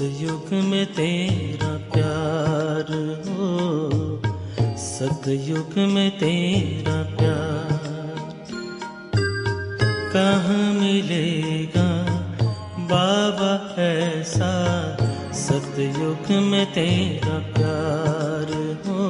सतयुग में तेरा प्यार हो, सतयुग में तेरा प्यार कहाँ मिलेगा बाबा ऐसा। सतयुग में तेरा प्यार हो,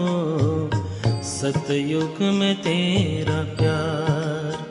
सतयुग में तेरा प्यार।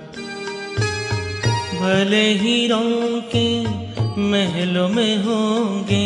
भले ही के महलों में होंगे,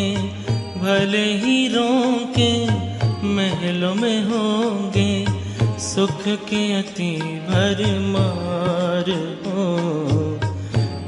भले ही के महलों में होंगे, सुख के अति भरमार हो।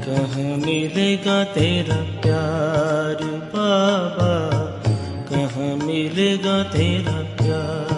कहाँ मिलेगा तेरा प्यार बाबा, कहाँ मिलेगा तेरा प्यार।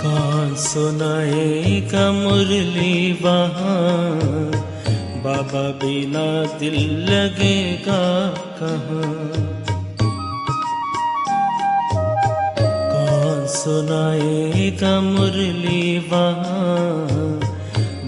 कौन सुनाएगा मुरली वहाँ, बाबा बिना दिल लगेगा कहाँ। कौन सुनाएगा मुरली वहाँ,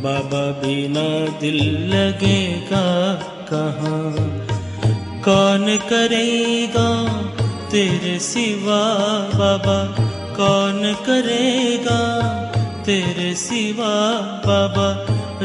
बाबा बिना दिल लगेगा कहाँ। कौन करेगा तेरे सिवा बाबा, कौन करेगा तेरे सिवा बाबा।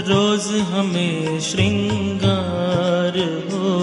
रोज हमें श्रृंगार हो,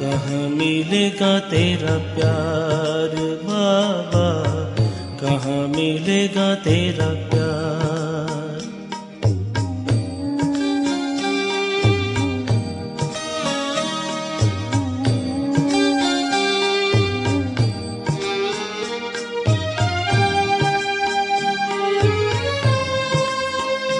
कहाँ मिलेगा तेरा प्यार बाबा, कहाँ मिलेगा तेरा प्यार।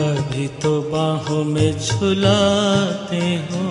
अभी तो बाहों में झुलाते हो,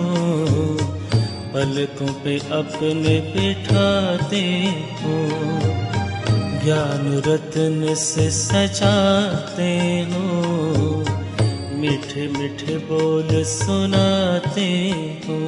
पलकों पे अपने बिठाते हो। ज्ञान रत्न से सजाते हो, मीठे मीठे बोल सुनाते हो।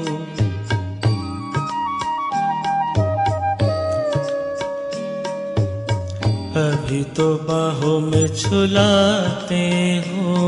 अभी तो बाहों में झुलाते हो,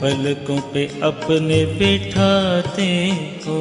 पलकों पे अपने बिठाते हो।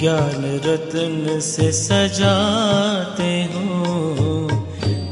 ज्ञान रत्न से सजाते हो,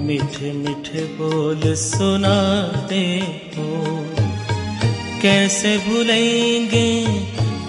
मीठे मीठे बोल सुनाते हो। कैसे भूलेंगे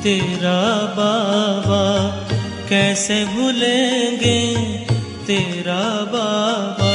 तेरा बाबा, कैसे भूलेंगे तेरा बाबा।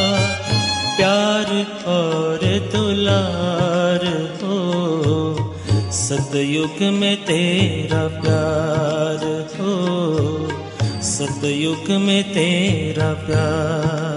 प्यार और दुलार हो, सतयुग में तेरा प्यार हो, सतयुग में तेरा प्यार।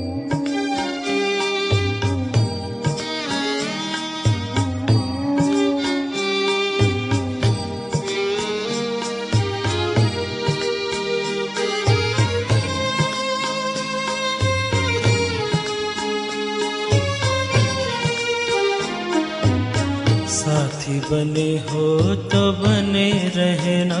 साथी बने हो तो बने रहना,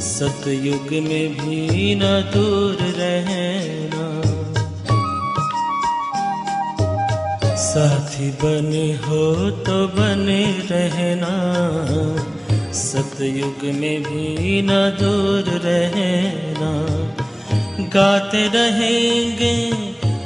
सतयुग में भी न दूर रहना। साथी बने हो तो बने रहना, सतयुग में भी न दूर रहना। गाते रहेंगे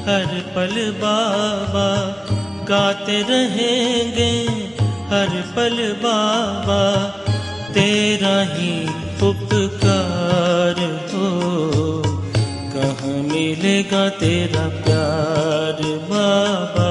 हर पल बाबा, गाते रहेंगे हर पल बाबा। तेरा ही उपकार हो, कहाँ मिलेगा तेरा प्यार बाबा,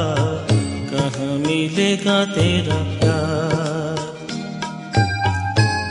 कहाँ मिलेगा तेरा प्यार।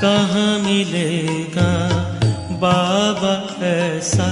कहाँ मिलेगा बाबा ऐसा,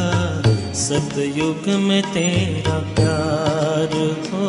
सतयुग में तेरा प्यार हो,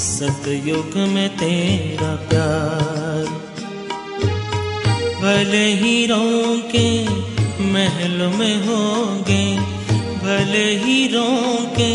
सतयुग में तेरा प्यार। भले ही के महलों में होंगे, भले हीरों के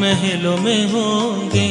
महलों में होंगे,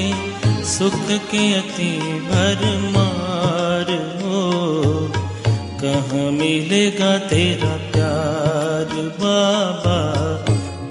सुख के अति भरमार हो। कहाँ मिलेगा तेरा प्यार बाबा,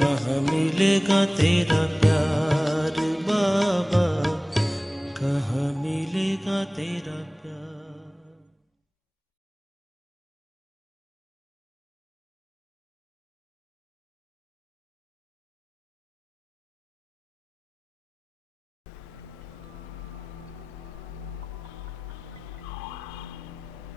कहाँ मिलेगा तेरा प्यार बाबा, कहाँ मिलेगा तेरा प्यार।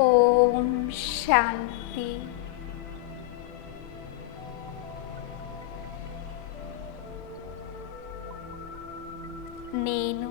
ఓం శాంతి. నేను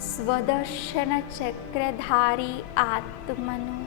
స్వదర్శన చక్రధారి ఆత్మను.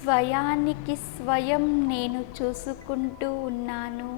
స్వయానికి స్వయం నేను చూసుకుంటూ ఉన్నాను.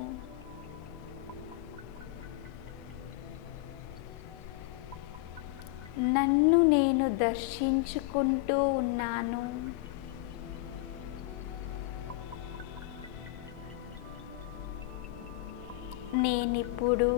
నన్ను నేను దర్శించుకుంటూ ఉన్నాను. నేనిప్పుడు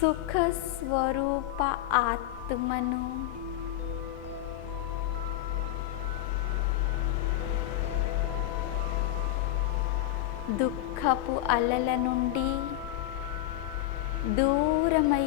సుఖ స్వరూప ఆత్మను. దుఃఖపు అలల నుండి దూరమై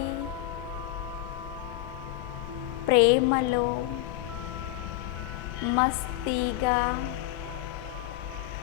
ప్రేమలో మస్తీగా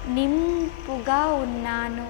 నింపుగా ఉన్నాను.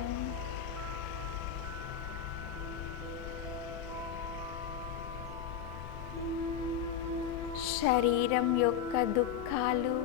శరీరం యొక్క దుఃఖాలు,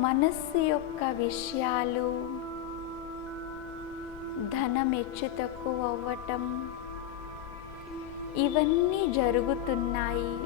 మనస్సు యొక్క విషయాలు, ధనం హెచ్చు తక్కువ అవ్వటం, ఇవన్నీ జరుగుతున్నాయి.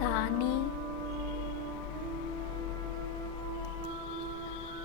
కానీ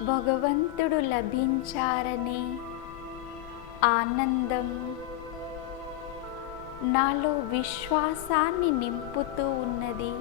భగవంతుడు లభించారనే ఆనందం నాలో విశ్వాసాన్ని నింపుతూ ఉన్నది.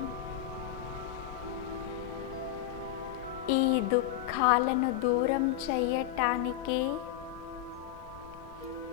ఈ దుఃఖాలను దూరం చేయటానికే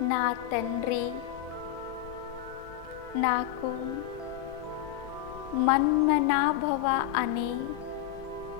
నా తండ్రి నాకు మన్మనాభవ అనే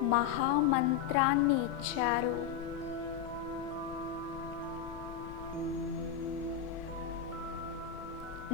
మహామంత్రాన్ని ఇచ్చారు.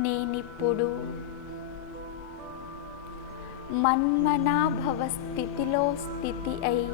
నేనిప్పుడు మన్మనాభవ స్థితిలో స్థితి అయి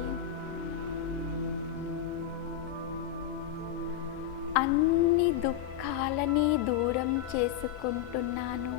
అన్ని దుఃఖాలని దూరం చేసుకుంటున్నాను.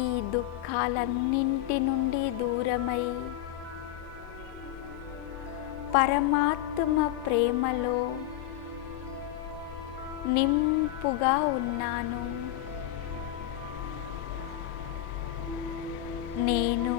ఈ దుఃఖాలన్నింటి నుండి దూరమై పరమాత్మ ప్రేమలో నింపుగా ఉన్నాను. నేను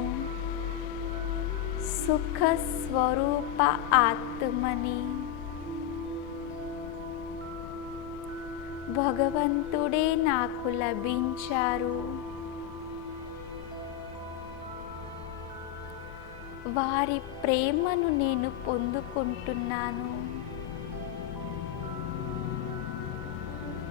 సుఖ స్వరూప ఆత్మని. భగవంతుడే నాకు లభించారు. వారి ప్రేమను నేను పొందుకుంటున్నాను.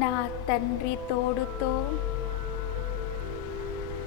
నా తండ్రి తోడుతో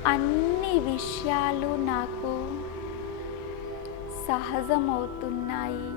అన్ని విషయాలు నాకు సహజమవుతున్నాయి.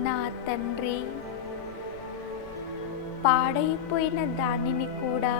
నా తండ్రి పాడైపోయిన దానిని కూడా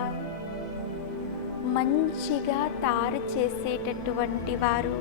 మంచిగా తయారు చేసేటటువంటి వారు.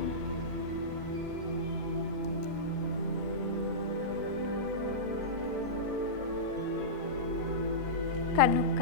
కనుక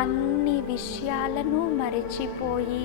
అన్ని విషయాలను మరచిపోయి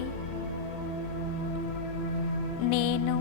నేను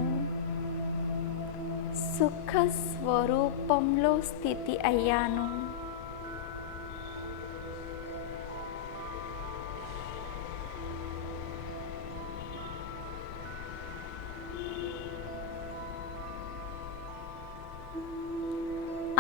సుఖ స్వరూపంలో స్థితి అయ్యాను.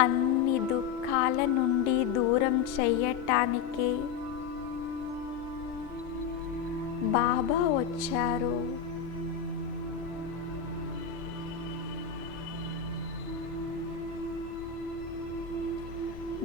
అన్ని దుఃఖాల నుండి దూరం చెయ్యటానికే బాబా వచ్చారు.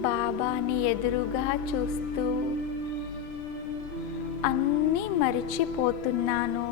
బాబాని ఎదురుగా చూస్తూ అన్నీ మరిచిపోతున్నాను.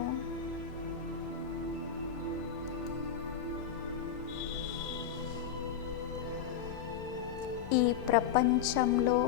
ఈ ప్రపంచంలో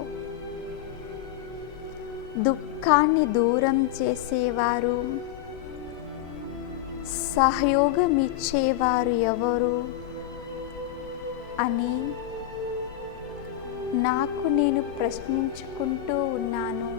దుఃఖాన్ని దూరం చేసేవారు, సహయోగం ఇచ్చేవారు ఎవరు అని నాకు నేను ప్రశ్నించుకుంటూ ఉన్నాను.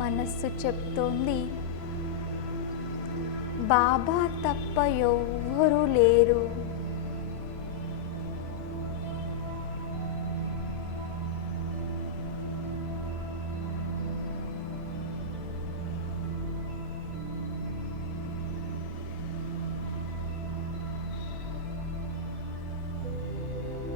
మనస్సు చెప్తోంది, బాబా తప్ప ఎవ్వరూ లేరు.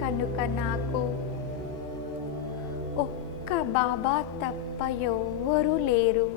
కనుక నాకు ఒక్క బాబా తప్ప ఎవ్వరూ లేరు.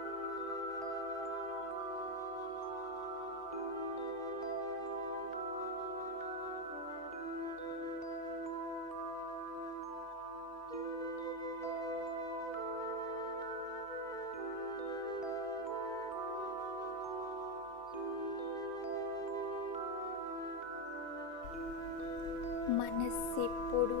మనస్సిప్పుడు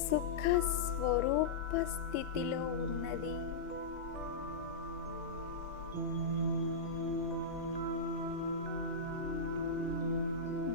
సుఖ స్వరూప స్థితిలో ఉన్నది.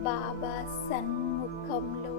బాబా సన్ముఖంలో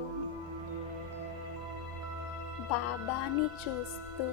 బాబాని చూస్తూ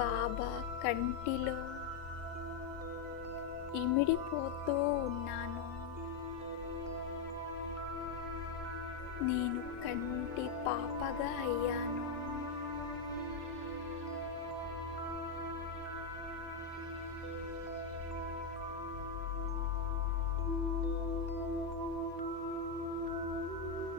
బాబా కంటిలో ఇమిడిపోతూ ఉన్నాను. నేను కంటి పాపగా అయ్యాను.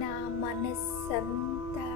నా మనస్సంతా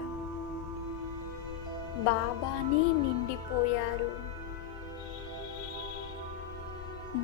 బాబానే నిండిపోయారు.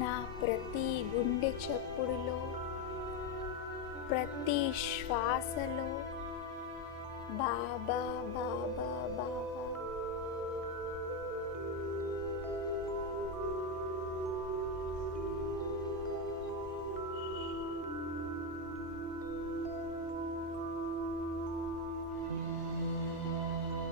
నా ప్రతి గుండె చప్పుడులో, ప్రతి శ్వాసలో బాబా బాబా బాబా.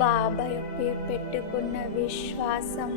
బాబాపై పెట్టుకున్న విశ్వాసం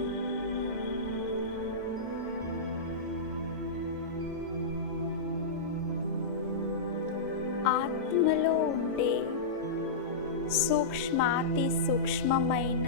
ఆత్మలో ఉండే సూక్ష్మాతి సూక్ష్మమైన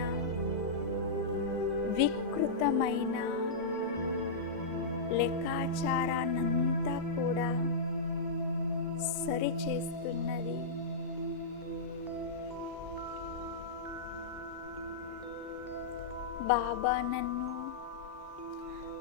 వికృతమైన లెక్కాచారాన్నంతా కూడా సరిచేస్తున్నది. బాబా నన్ను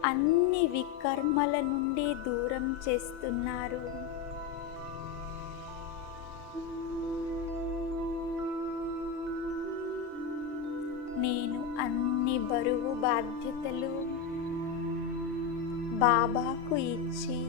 అన్ని వికర్మల నుండి దూరం చేస్తున్నారు. నేను అన్ని బరువు బాధ్యతలు బాబాకు ఇచ్చి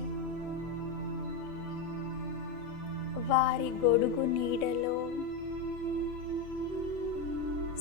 వారి గొడుగు నీడలో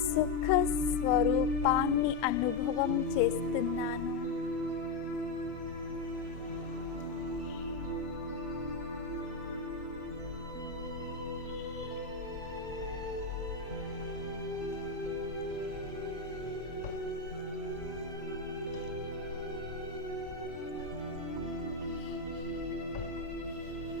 సుఖ స్వరూపాన్ని అనుభవం చేస్తున్నాను.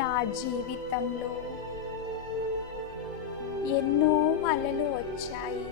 నా జీవితంలో ఎన్నో అలలు వచ్చాయి.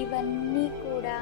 ఇవన్నీ కూడా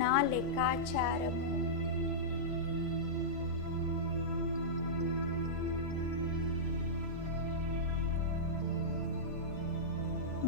నా లెక్కాచారము.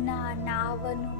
నా నావను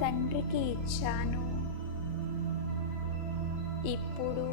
తండ్రికి ఇచ్చాను. ఇప్పుడు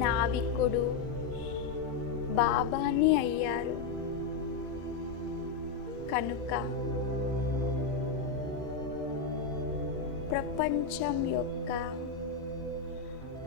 నావికుడు బాబాని అయ్యారు కనుక ప్రపంచం యొక్క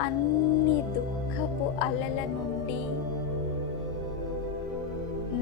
అన్ని దుఃఖపు అలల నుండి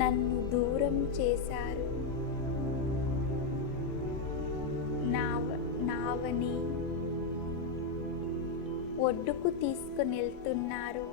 నన్ను దూరం చేశారు. నావని ఒడ్డుకు తీసుకుని వెళ్తున్నారు.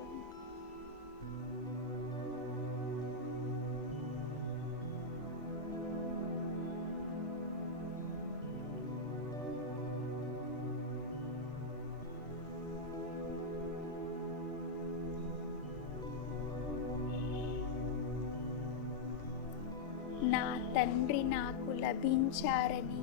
నా తండ్రి నాకు లభించారని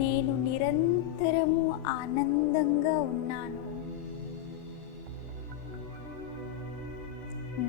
నేను నిరంతరము ఆనందంగా ఉన్నాను.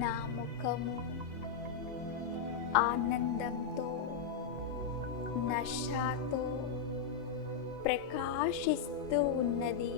నా ముఖము ఆనందంతో నషాతో ప్రకాశిస్తూ ఉన్నది.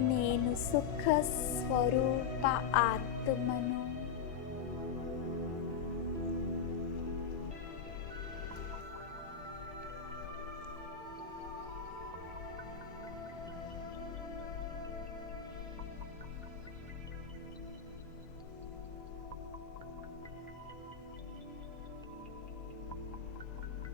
నేను సుఖ స్వరూప ఆత్మను.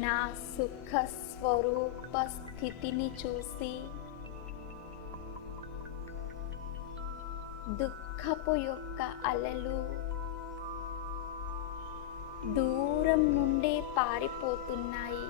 నా సుఖ స్వరూప స్థితిని చూసి దుఃఖపు యొక్క అలలు దూరం నుండే పారిపోతున్నాయి.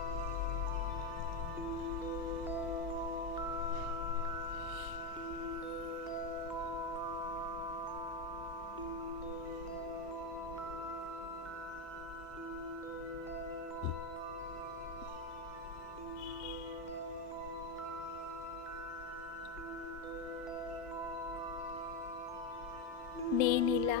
నేనిలా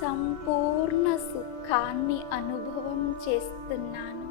సంపూర్ణ సుఖాన్ని అనుభవం చేస్తున్నాను.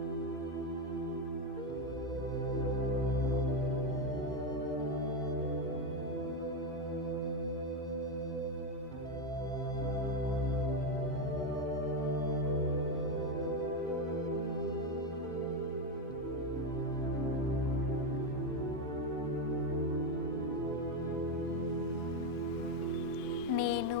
నేను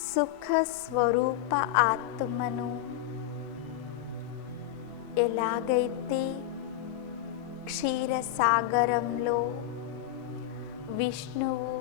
సుఖ స్వరూప ఆత్మను. ఎలాగైతే క్షీరసాగరంలో విష్ణువు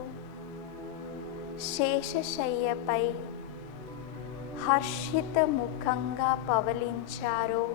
శేషశయ్యపై హర్షిత ముఖంగా పవలించారో,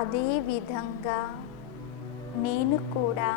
అదేవిధంగా నేను కూడా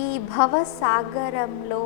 ఈ భవసాగరంలో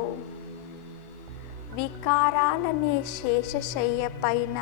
వికారాలనే శేషశయ్య పైన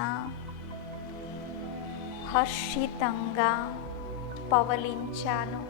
హర్షితంగా పవలించాను.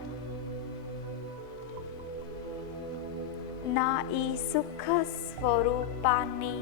నా ఈ సుఖ స్వరూపాన్ని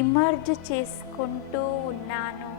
ఇమర్జ్ చేసుకుంటూ ఉన్నాను.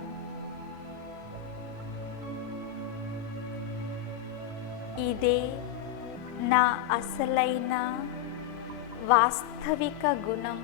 ఇదే నా అసలైన వాస్తవిక గుణం.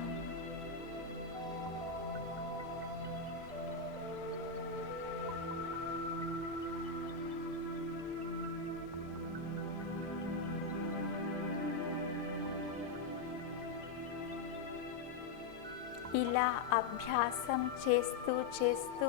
ఇలా అభ్యాసం చేస్తూ చేస్తూ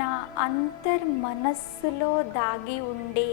నా అంతర్మనస్సులో దాగి ఉండే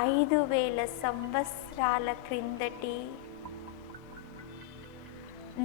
5000 సంవత్సరాల క్రిందటి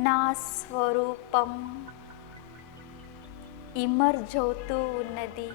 నా స్వరూపం ఇమర్జ్ అవుతూ ఉన్నది.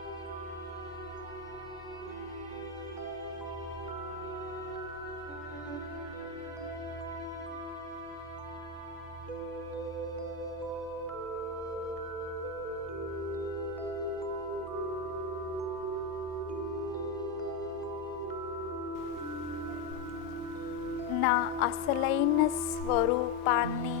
నా అసలైన స్వరూపాన్ని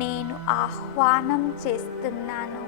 నేను ఆహ్వానం చేస్తున్నాను.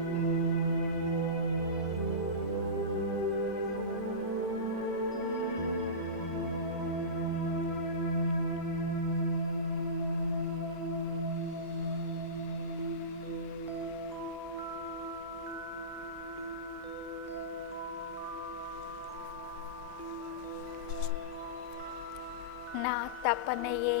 తపనయే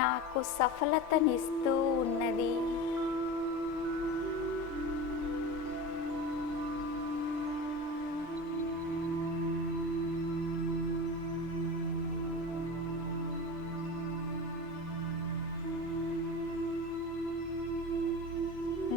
నాకు సఫలతనిస్తూ ఉన్నది.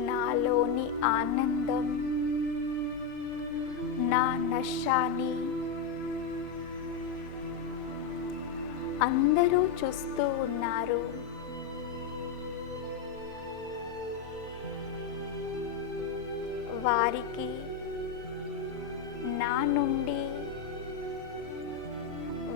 నాలోని ఆనందం, నా నశాని అందరూ చూస్తూ ఉన్నారు. వారికి నా నుండి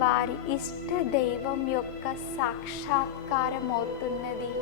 వారి ఇష్ట దైవం యొక్క సాక్షాత్కారం అవుతున్నది.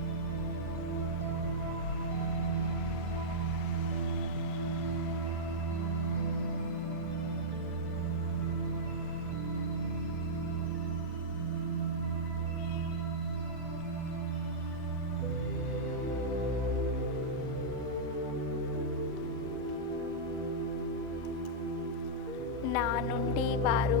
నా నుండి వారు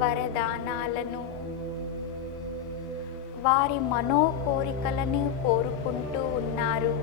వరదానాలను, వారి మనోకోరికలను కోరుకుంటూ ఉన్నారు.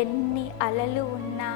ఎన్ని అలలు ఉన్నా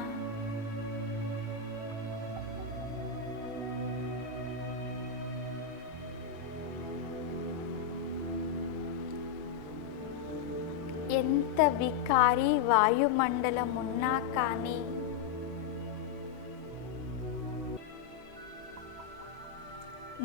ఎంత వికారి వాయుమండలం ఉన్నా కానీ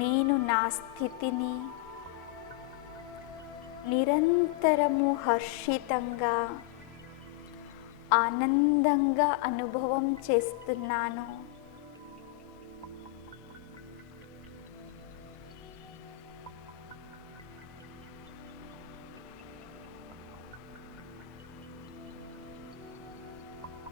నేను నా స్థితిని నిరంతరము హర్షితంగా, ఆనందంగా అనుభవం చేస్తున్నాను.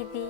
ఇది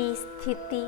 ఈ స్థితి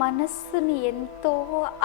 మనస్సుని ఎంతో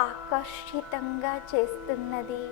ఆకర్షితంగా చేస్తున్నది.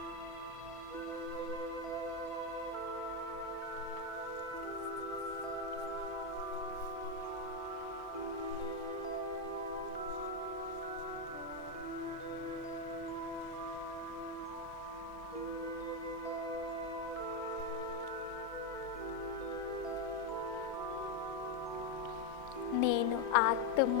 ఆత్మ,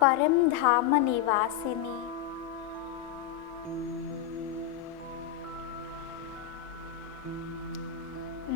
పరంధామ నివాసిని.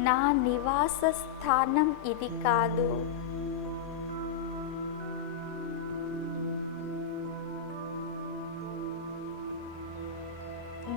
నా నివాస స్థానం ఇది కాదు.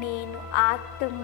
నేను ఆత్మ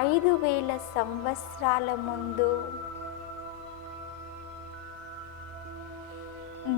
5000 సంవత్సరాల ముందు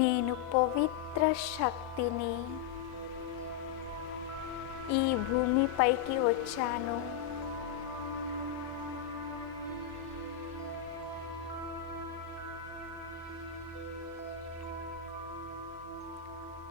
నేను పవిత్ర శక్తిని ఈ భూమిపైకి వచ్చాను.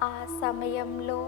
ఆ సమయంలో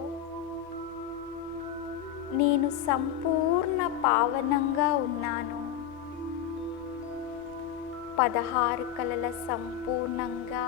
నేను సంపూర్ణ పావనంగా ఉన్నాను. 16 కళల సంపూర్ణంగా,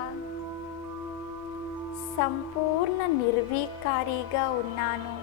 సంపూర్ణ నిర్వికారిగా ఉన్నాను.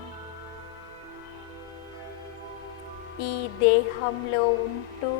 ఈ దేహంలో ఉంటూ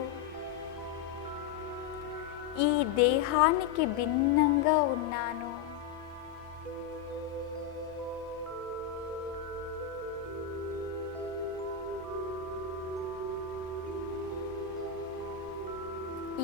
ఈ దేహానికి భిన్నంగా ఉన్నాను.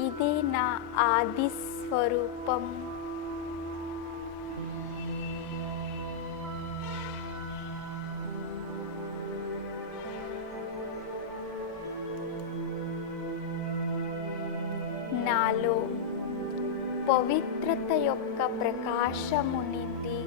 ఇదే నా ఆది స్వరూపం. నాలో పవిత్రత యొక్క ప్రకాశం ఉన్నింది.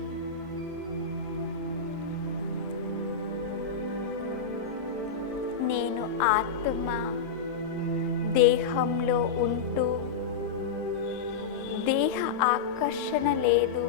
నేను ఆత్మ దేహంలో ఉంటూ దేహ ఆకర్షణ లేదు,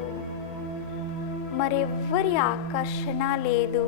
మరెవ్వరి ఆకర్షణ లేదు.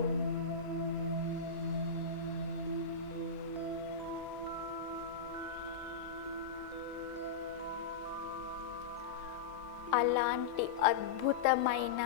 అలాంటి అద్భుతమైన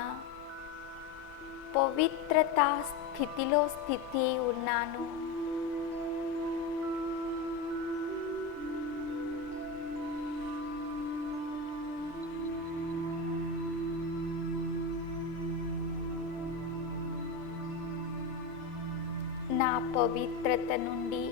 పవిత్రతా స్థితిలో స్థితి ఉన్నాను. నా పవిత్రత నుండి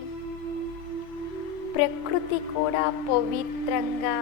ప్రకృతి కూడా పవిత్రంగా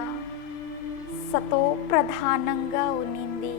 సతోప్రధానంగా ఉన్నింది.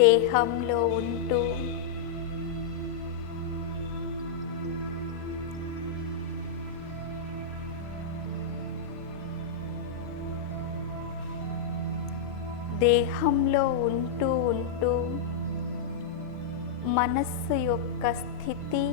దేహంలో ఉంటూ ఉంటూ మనస్సు యొక్క స్థితి,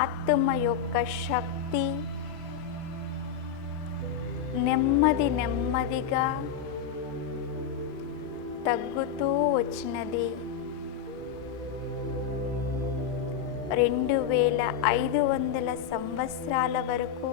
ఆత్మ యొక్క శక్తి నెమ్మదిగా తగ్గుతూ వచ్చినది. 2500 సంవత్సరాల వరకు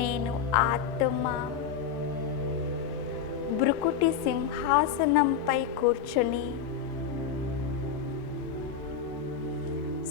నేను ఆత్మ భృకుటి సింహాసనంపై కూర్చొని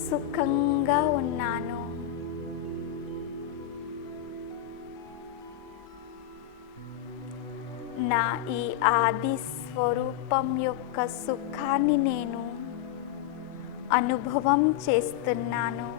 సుఖంగా ఉన్నాను. నా ఈ ఆది స్వరూపం యొక్క సుఖాన్ని నేను అనుభవం చేస్తున్నాను.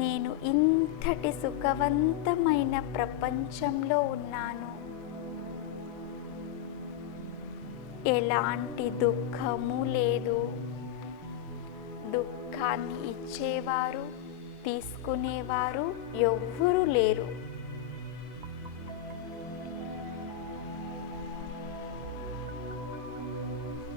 నేను ఇంతటి సుఖవంతమైన ప్రపంచంలో ఉన్నాను. ఎలాంటి దుఃఖము లేదు. దుఃఖాన్ని ఇచ్చేవారు, తీసుకునేవారు ఎవ్వరూ లేరు.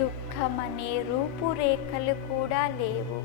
దుఃఖ స్వర్గమనే రూపురేఖలు కూడా లేవు.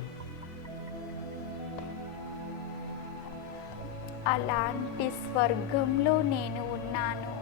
అలాంటి స్వర్గంలో నేను ఉన్నాను.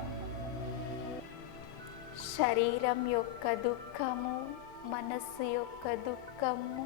శరీరం యొక్క దుఃఖము, మనస్సు యొక్క దుఃఖము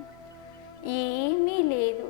ఏమీ లేదు.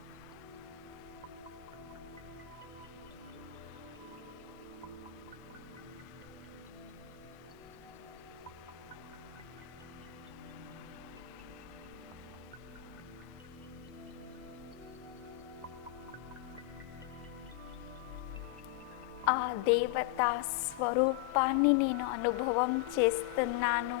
ఆ దేవతా స్వరూపాన్ని నేను అనుభవం చేస్తున్నాను.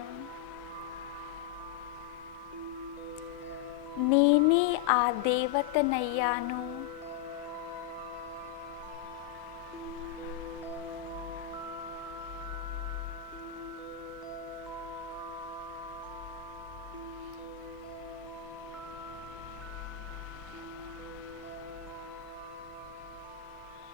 నేనే ఆ దేవతనయ్యాను.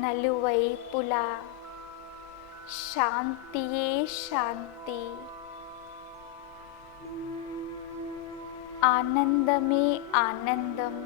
నలువైపులా శాంతియే శాంతి, ఆనందమే ఆనందం.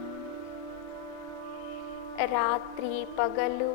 రాత్రి పగలు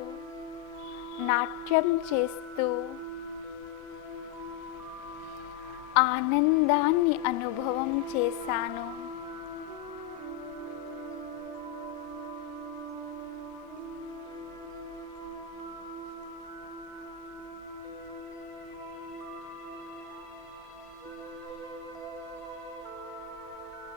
నాట్యం చేస్తూ ఆనందాన్ని అనుభవం చేశాను.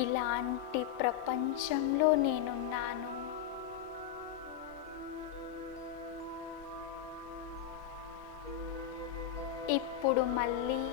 ఇలాంటి ప్రపంచంలో నేనున్నాను. ఇప్పుడు మళ్ళీ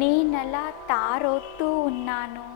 నేనలా తారోతూ ఉన్నాను.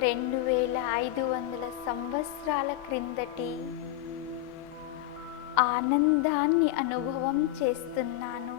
2500 సంవత్సరాల క్రిందటి ఆనందాన్ని అనుభవం చేస్తున్నాను.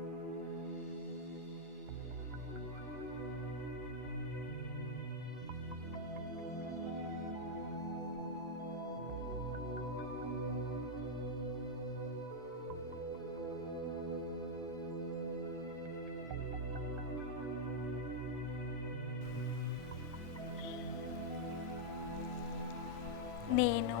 నేను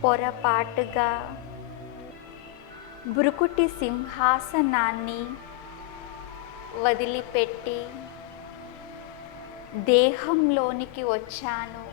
పొరపాటుగా భృకుటి సింహాసనాన్ని వదిలిపెట్టి దేహంలోనికి వచ్చాను.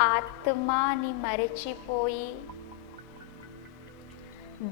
ఆత్మని మరచిపోయి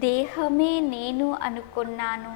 దేహమే నేను అనుకున్నాను.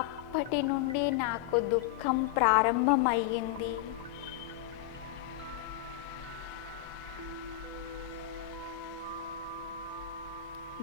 అప్పటి నుండి నాకు దుఃఖం ప్రారంభమయ్యింది.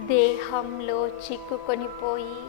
దేహంలో చిక్కుకొనిపోయి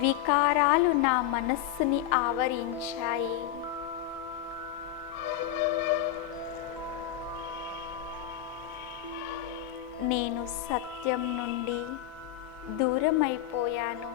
వికారాలు నా మనస్సుని ఆవరించాయి. నేను సత్యం నుండి దూరమైపోయాను.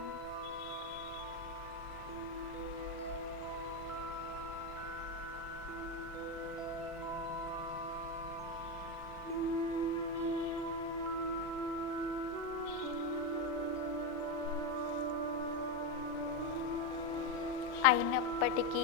అయినప్పటికీ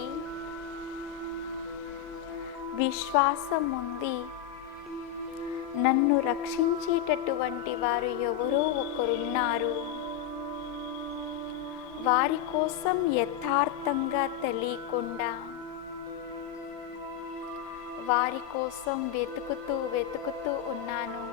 విశ్వాసం ఉంది, నన్ను రక్షించేటటువంటి వారు ఎవరో ఒకరున్నారు. వారి కోసం యథార్థంగా తెలియకుండా వారి కోసం వెతుకుతూ ఉన్నాను.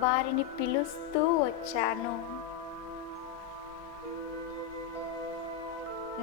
వారిని పిలుస్తూ వచ్చాను.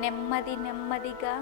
నెమ్మదిగా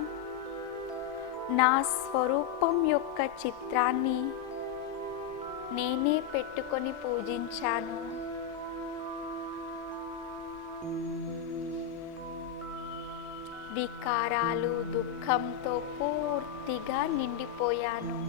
నా స్వరూపం యొక్క చిత్రాన్ని నేనే పెట్టుకొని పూజించాను. వికారాలు, దుఃఖంతో పూర్తిగా నిండిపోయాను.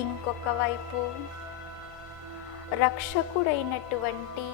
ఇంకొక వైపు రక్షకుడైనటువంటి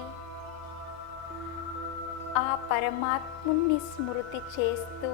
ఆ పరమాత్ముని స్మృతి చేస్తూ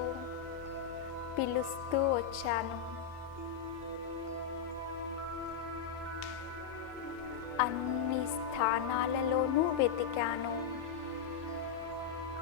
పిలుస్తూ వచ్చాను. అన్ని స్థానాలలోనూ వెతికాను.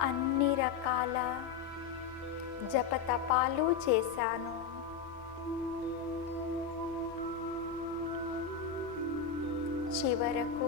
అన్ని రకాల జపతపాలు చేశాను. చివరకు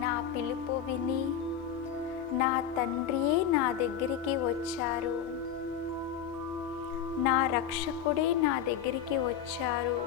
నా పిలుపు విని నా తండ్రియే నా దగ్గరికి వచ్చారు. నా రక్షకుడే నా దగ్గరికి వచ్చారు.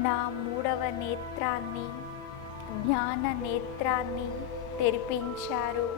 నా మూడవ నేత్రాన్ని, జ్ఞాన నేత్రాన్ని తెరిపించారు.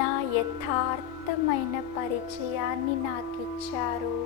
నా యథార్థమైన పరిచయాన్ని నాకిచ్చారు.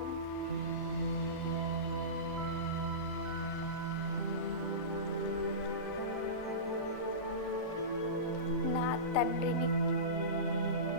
నా తండ్రిని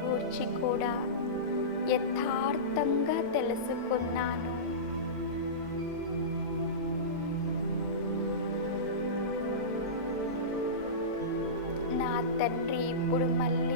గూర్చి కూడా యథార్థంగా తెలుసుకున్నాను. నా తండ్రి ఇప్పుడు మళ్ళీ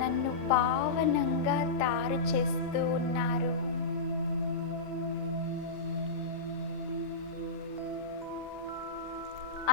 నన్ను పావనంగా తయారు చేస్తూ ఉన్నారు.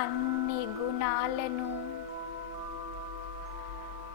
అన్ని గుణాలను,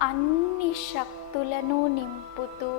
అన్ని శక్తులను నింపుతూ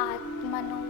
ఆత్మను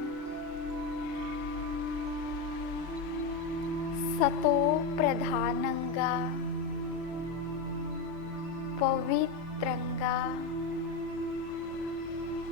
సతో ప్రధానంగా, పవిత్రంగా,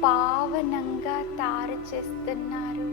పావనంగా తయారు చేస్తున్నారు.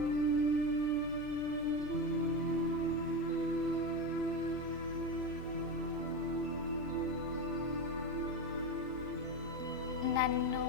నన్ను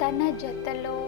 తన జతలో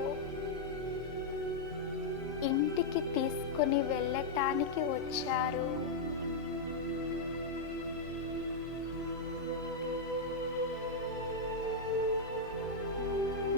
ఇంటికి తీసుకొని వెళ్ళటానికి వచ్చారు.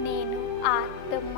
నేను ఆత్మ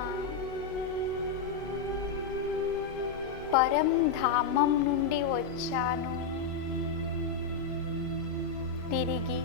పరంధామం నుండి వచ్చాను. తిరిగి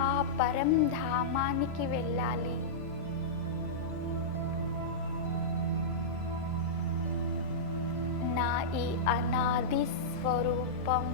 ఆ పరంధామానికి వెళ్ళాలి. నా ఈ అనాది స్వరూపం,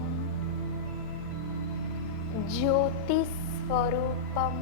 జ్యోతి స్వరూపం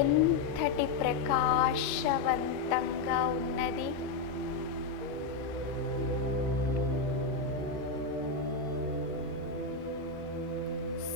ఎంతటి ప్రకాశవంతంగా ఉన్నది.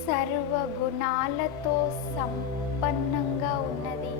సర్వగుణాలతో సంపన్నంగా ఉన్నది.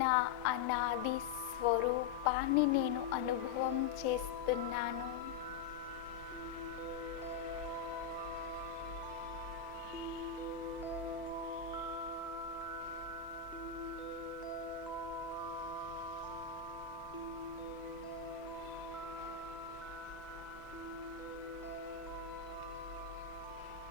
నా అనాది స్వరూపాన్ని నేను అనుభవం చేస్తున్నాను.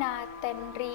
నా తండ్రి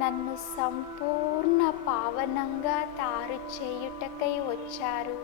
నన్ను సంపూర్ణ పావనంగా తయారు చేయుటకై వచ్చారు.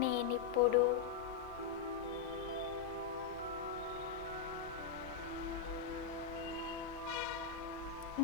నేనిప్పుడు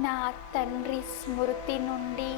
నా తండ్రి స్మృతి నుండి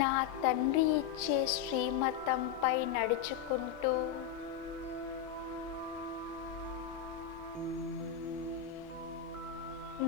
నా తండ్రి ఇచ్చే శ్రీమతంపై నడుచుకుంటూ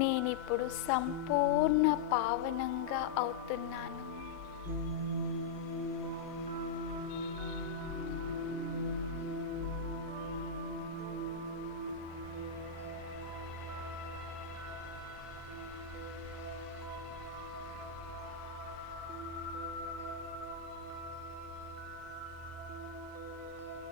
నేనిప్పుడు సంపూర్ణ పావనంగా అవుతున్నాను.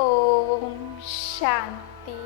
ఓం శాంతి.